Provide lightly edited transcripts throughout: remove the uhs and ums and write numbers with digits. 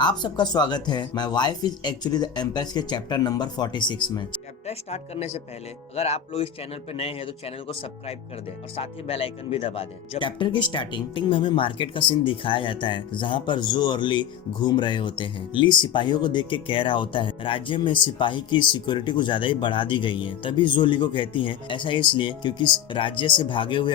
आप सबका स्वागत है। My wife is actually the empress के चैप्टर नंबर 46 में। चैप्टर स्टार्ट करने से पहले अगर आप लोग इस चैनल पे नए हैं तो चैनल को सब्सक्राइब कर दें और साथ ही बेल आइकन भी दबा दें। जब चैप्टर की स्टार्टिंग में हमें मार्केट का सीन दिखाया जाता है, जहाँ पर जो और ली घूम रहे होते हैं। ली सिपाहियों को देख के कह रहा होता है, राज्य में सिपाही की सिक्योरिटी को ज्यादा ही बढ़ा दी गई है। तभी जो ली को कहती है, ऐसा इसलिए क्योंकि राज्य से भागे हुए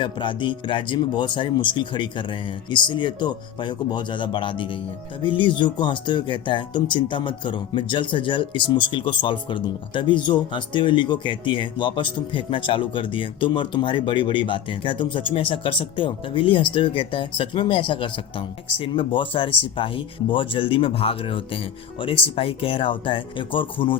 अपराधी राज्य में बहुत सारी मुश्किल खड़ी कर रहे हैं, इसलिए तो सिपाहियों को बहुत ज्यादा बढ़ा दी गई है। तभी ली जो को हंसते हुए कहता है, तुम चिंता मत करो, मैं जल्द से जल्द इस मुश्किल को सॉल्व कर दूंगा। तभी जो हंसते हुए ली को कहती है, वापस तुम फेंकना चालू कर दिए, तुम और तुम्हारी बड़ी बड़ी बातें, क्या तुम सच में ऐसा कर सकते हो? तभी ली हंसते हुए कहता है, सच में मैं ऐसा कर सकता हूँ। एक सीन में बहुत सारे सिपाही बहुत जल्दी में भाग रहे होते हैं और एक सिपाही कह रहा होता है, एक और खून हो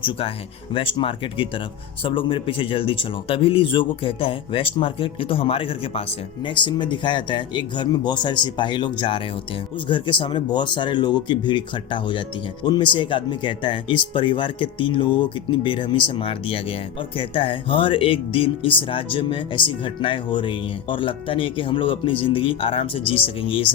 चुका है वेस्ट मार्केट की तरफ, सब लोग मेरे पीछे जल्दी चलो। तभी ली जो को कहता है, वेस्ट मार्केट ये तो हमारे घर के पास है। नेक्स्ट सीन में दिखाया जाता है, एक घर में बहुत सारे सिपाही लोग जा रहे होते हैं। उस घर के सामने बहुत सारे लोगों की भीड़ इकट्ठा हो जाती है। उनमें से एक आदमी कहता है, इस परिवार के 3 लोगों को कितनी बेरहमी से मार दिया गया है, और कहता है, हर एक दिन इस राज्य में ऐसी घटनाएं हो रही हैं और लगता नहीं है कि हम लोग अपनी जिंदगी आराम से जी सकेंगे इस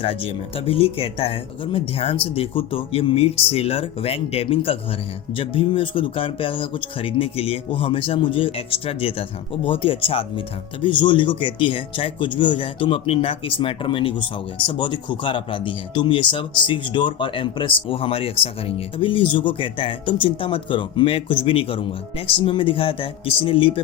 राज्य में। तभी ली कहता है, अगर मैं ध्यान से देखूं तो ये मीट सेलर वैंग डेबिंग का घर है। जब भी मैं उसको दुकान पे आता था कुछ खरीदने के लिए, वो हमेशा मुझे एक्स्ट्रा देता था। वो बहुत ही अच्छा आदमी था। तभी जो ली को कहती है, चाहे कुछ भी हो जाए, तुम अपनी नाक इस मैटर में नहीं घुसाओगे, सब बहुत ही खूंखार अपराधी है, तुम ये सब 6 डोर और एम्प्रेस वो हमारी रक्षा करेंगे। तभी ली जो को कहता है, तुम चिंता मत करो, मैं कुछ भी नहीं करूंगा। नेक्स्ट में हमें दिखाया जाता है, किसी ने ली पे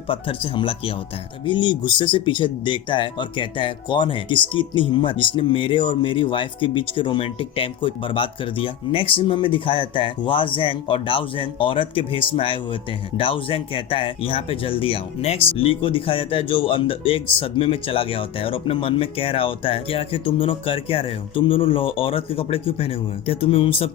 पत्थर से हमला किया होता है। तभी ली गुस्से से पीछे देखता है और कहता है, कौन है, किसकी इतनी हिम्मत जिसने मेरे और मेरी वाइफ के बीच के रोमांटिक टाइम को बर्बाद कर दिया। नेक्स्ट में हमें दिखाया जाता है, हुआ ज़ैंग और डाउ ज़ैंग औरत के भेष में आए हुए होते हैं। डाउ ज़ैंग कहता है, यहाँ पे जल्दी आओ। नेक्स्ट ली को दिखाया जाता है, जो अंदर एक सदमे में चला गया होता है और अपने मन में कह रहा होता है कि आखिर तुम दोनों कर क्या रहे हो, तुम दोनों औरत के कपड़े क्यों पहने हुए हैं, क्या तुम्हें उन सब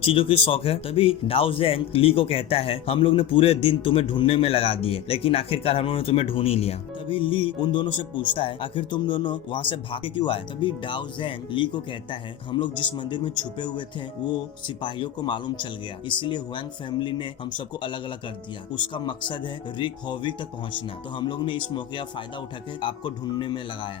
चीजों की शौक है? तभी डाउ ज़ैंग ली को कहता है, हम लोग ने पूरे दिन तुम्हें ढूंढने में लगा दिए, लेकिन आखिरकार हम लोगों ने तुम्हें ढूंढ ही लिया। तभी ली उन दोनों से पूछता है, आखिर तुम दोनों वहाँ से भाग के क्यों आए? तभी डाउ ज़ैंग ली को कहता है, हम लोग जिस मंदिर में छुपे हुए थे वो सिपाहियों को मालूम चल गया, इसलिए हुआंग फैमिली ने हम सबको अलग अलग कर दिया। उसका मकसद है रिक हॉविक तक पहुँचना, तो हम लोग ने इस मौके का फायदा उठा के आपको ढूंढने में लगाया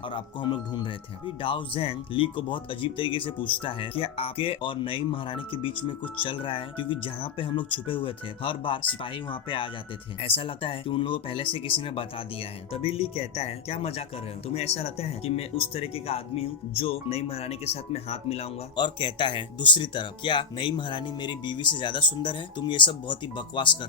और आपको हम लोग ढूंढ रहे थे। अभी डाउ ज़ैंग ली को बहुत अजीब तरीके से पूछता है, क्या आपके और नई महारानी के बीच में कुछ चल रहा है? क्योंकि जहाँ पे हम लोग छुपे हुए थे हर बार सिपाही वहाँ पे आ जाते थे, ऐसा लगता है कि उन लोगों को पहले से किसी ने बता दिया है। तभी ली कहता है, क्या मजाक कर रहे हो, तुम्हें ऐसा लगता है कि मैं उस तरीके का आदमी हूँ जो नई महारानी के साथ में हाथ मिलाऊंगा? और कहता है, दूसरी तरफ क्या नई महारानी मेरी बीवी से ज्यादा सुंदर है? तुम ये सब बहुत ही बकवास कर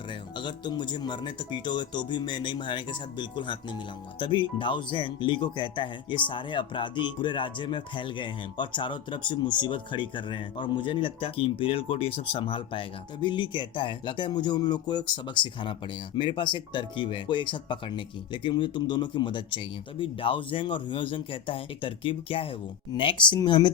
रहे हो, अगर तुम मुझे मरने तक पीटोगे तो भी मैं नई महारानी के साथ बिल्कुल हाथ नहीं मिलाऊंगा। तभी डाउ ज़ैंग ली को कहता है, ये सारे अपराधी पूरे राज्य में फैल गए हैं और चारों तरफ से मुसीबत खड़ी कर रहे हैं और मुझे नहीं लगता कि इंपीरियल कोर्ट ये सब संभाल पाएगा। तभी ली कहता है, लगता है मुझे उन लोग को एक सबक सिखाना पड़ेगा, मेरे पास एक तरकीब है वो एक साथ पकड़ने की, लेकिन मुझे तुम दोनों की मदद चाहिए। तभी डाउ ज़ैंग और हुआ ज़ैंग कहता है, एक तरकीब, क्या है वो? नेक्स्ट सीन में हमें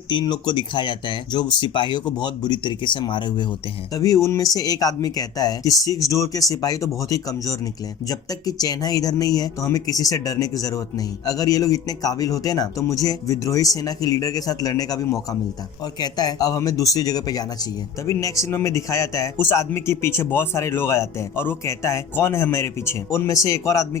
3 लोग को दिखाया जाता है जो सिपाहियों को बहुत बुरी तरीके से मारे हुए होते हैं। तभी उनमें से एक आदमी कहता है कि 6 डोर के सिपाही तो बहुत ही कमजोर निकले, जब तक कि चेन्नई इधर नहीं है तो हमें किसी से डरने की जरूरत नहीं, अगर ये लोग इतने काबिल होते ना तो मुझे विद्रोही सेना के लीडर के साथ लड़ने का भी मौका मिलता। और कहता है, अब हमें दूसरी जगह पे जाना चाहिए। तभी नेक्स्ट सीन में दिखाया जाता है, उस आदमी के पीछे बहुत सारे लोग आ जाते हैं और वो कहता है, कौन है मेरे पीछे? उनमें से एक और आदमी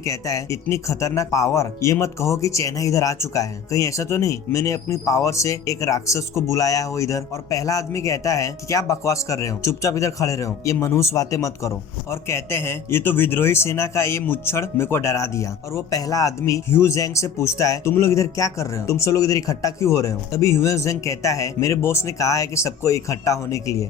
कहता है, इतनी खतरनाक पावर, ये मत कहो कि चेन्नई इधर आ चुका है, कहीं ऐसा तो नहीं मैंने अपनी पावर से एक राक्षस को बुलाया हो इधर? और पहला आदमी कहता है कि क्या बकवास कर रहे हो, चुपचाप इधर खड़े रहो, ये मनहूस बातें मत करो। और कहते हैं, ये तो विद्रोही सेना का ये मुच्छड़ मेरे को डरा दिया। और वो पहला आदमी ह्यू ज़ैंग से पूछता है, तुम लोग इधर क्या कर रहे हो, तुम सब लोग इधर इकट्ठा क्यों हो रहे हो? तभी ह्यू ज़ैंग कहता है, मेरे बॉस ने कहा है कि सबको इकट्ठा होने के लिए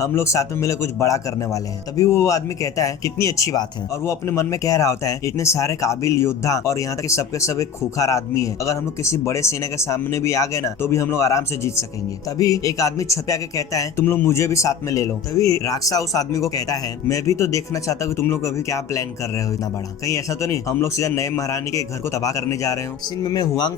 हम लोग साथ में मिलकर कुछ बड़ा करने वाले हैं। तभी वो आदमी कहता है, कितनी अच्छी बात है। और वो अपने मन में कह रहा होता है, इतने सारे काबिल योद्धा और यहाँ तक कि सबके सब एक खूंखार आदमी है, अगर हम लोग किसी बड़े सेना के सामने भी आ गए ना तो भी हम लोग आराम से जीत सकेंगे। तभी एक आदमी छत पे आके कहता है, तुम लोग मुझे भी साथ में ले लो। तभी राक्षा उस आदमी को कहता है, मैं भी तो देखना चाहता हूँ तुम लोग अभी क्या प्लान कर रहे हो इतना बड़ा, कहीं ऐसा तो नहीं हम लोग सीधा नए महारानी के घर को तबाह करने जा रहे हो? सीन में हुआंग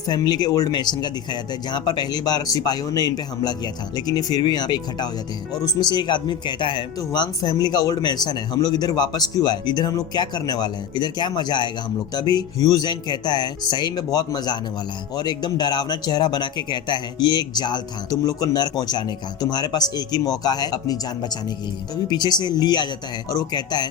फैमिली के ओल्ड मैंशन का दिखाया जाता है, जहाँ पर पहली बार सिपाहियों ने इन पे हमला किया था, लेकिन ये फिर भी यहाँ पे इकट्ठा हो जाते हैं। और उसमें से एक आदमी कहता है, तो हुआंग फैमिली का ओल्ड मैंशन है, हम लोग इधर वापस क्यों आए, इधर हम लोग क्या करने वाले हैं? इधर क्या मजा आएगा हम लोग। तभी ह्यू ज़ैंग कहता है सही में बहुत मजा आने वाला है, और एकदम डरावना चेहरा बना के कहता है ये एक जाल था तुम लोग को नर्क पहुंचाने का, तुम्हारे पास एक ही मौका है अपनी जान बचाने के लिए। तभी पीछे से ली आ जाता है और वो कहता है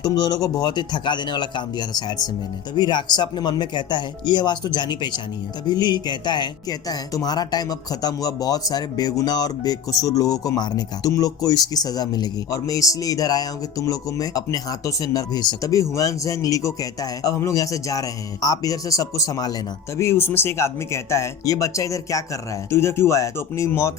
तुम दोनों को बहुत ही थका देने वाला काम दिया था शायद से मैंने। तभी राक्षा अपने मन में कहता है ये आवाज तो जानी पहचानी है। तभी ली कहता है तुम्हारा टाइम अब खत्म हुआ बहुत सारे बेगुनाह और बेकसूर लोगों को मारने का, तुम लोग को इसकी सजा मिलेगी, और मैं इसलिए इधर आया हूँ कि तुम लोग को मैं अपने हाथों से नर्क भेज सकूं। तभी हुआन ज़ैंग ली को कहता है अब हम लोग यहाँ से जा रहे हैं, आप इधर से सबको संभाल लेना। तभी उसमें से एक आदमी कहता है ये बच्चा इधर क्या कर रहा है, तू इधर क्यों आया, तो अपनी मौत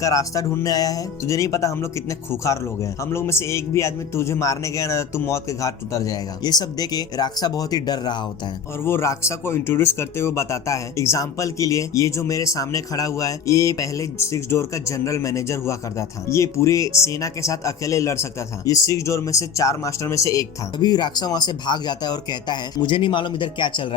का रास्ता ढूंढने आया है, तुझे नहीं पता हम लोग कितने खूंखार लोग हैं, हम लोग में से एक भी आदमी तुझे मारने गया ना तू मौत के घाट उतर जाएगा। ये सब देख के राक्षा बहुत ही डर रहा होता है, और वो राक्षा को इंट्रोड्यूस करते हुए बताता है एग्जाम्पल के लिए ये जो मेरे सामने खड़ा हुआ है ये पहले 6 डोर का जनरल मैनेजर हुआ करता था, ये पूरे सेना के साथ अकेले लड़ सकता था, ये 6 डोर में से 4 मास्टर में से एक था। तभी राक्षा वहाँ से भाग जाता है और कहता है मुझे नहीं मालूम इधर क्या चल रहा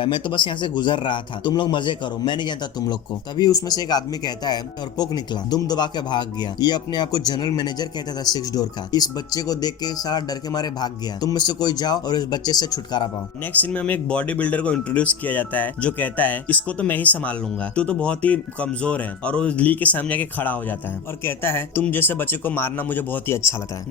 है, मैं तो बस यहाँ से गुजर रहा था, तुम लोग मजे करो, मैं नहीं जानता तुम लोग को। तभी उसमें से एक आदमी कहता है और पोक निकला, दुम दबा के भाग गया, ये अपने आप को जनरल मैनेजर कहता था 6 डोर का, इस बच्चे को देख के सारा डर के मारे भाग गया, तुम में से कोई जाओ और इस बच्चे से छुटकारा पाओ। नेक्स्ट सीन में हमें एक बॉडी बिल्डर को इंट्रोड्यूस किया जाता है जो कहता है इसको तो मैं ही संभाल लूंगा, तू तो बहुत ही कमजोर है, और वो ली के सामने जाके खड़ा हो जाता है और कहता है तुम जैसे बच्चे को मारना मुझे बहुत ही अच्छा लगता है।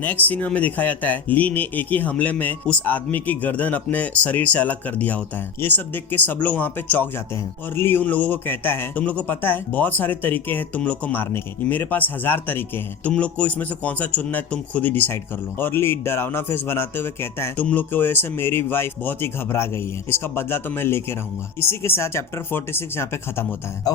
नेक्स्ट सीन में हमें दिखाया जाता है ली ने एक ही हमले में उस आदमी की गर्दन अपने शरीर से अलग कर दिया होता है। ये सब देख के सब लोग वहाँ पे चौंक जाते हैं, और ली उन लोगों को कहता है तुम लोग को पता है बहुत सारे तरीके हैं तुम लोग को मारने के, मेरे पास 1000 तरीके हैं, तुम लोग को इसमें से कौन सा चुनना है तुम खुद ही डिसाइड कर लो। और ली डरावना फेस बनाते हुए कहता है तुम लोग की वजह से मेरी वाइफ बहुत ही घबरा गई है, इसका बदला तो मैं लेके रहूंगा। इसी के साथ चैप्टर 46 यहाँ पे खत्म होता है। अब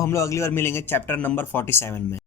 हम लोग अगली बार मिलेंगे चैप्टर नंबर 47 में।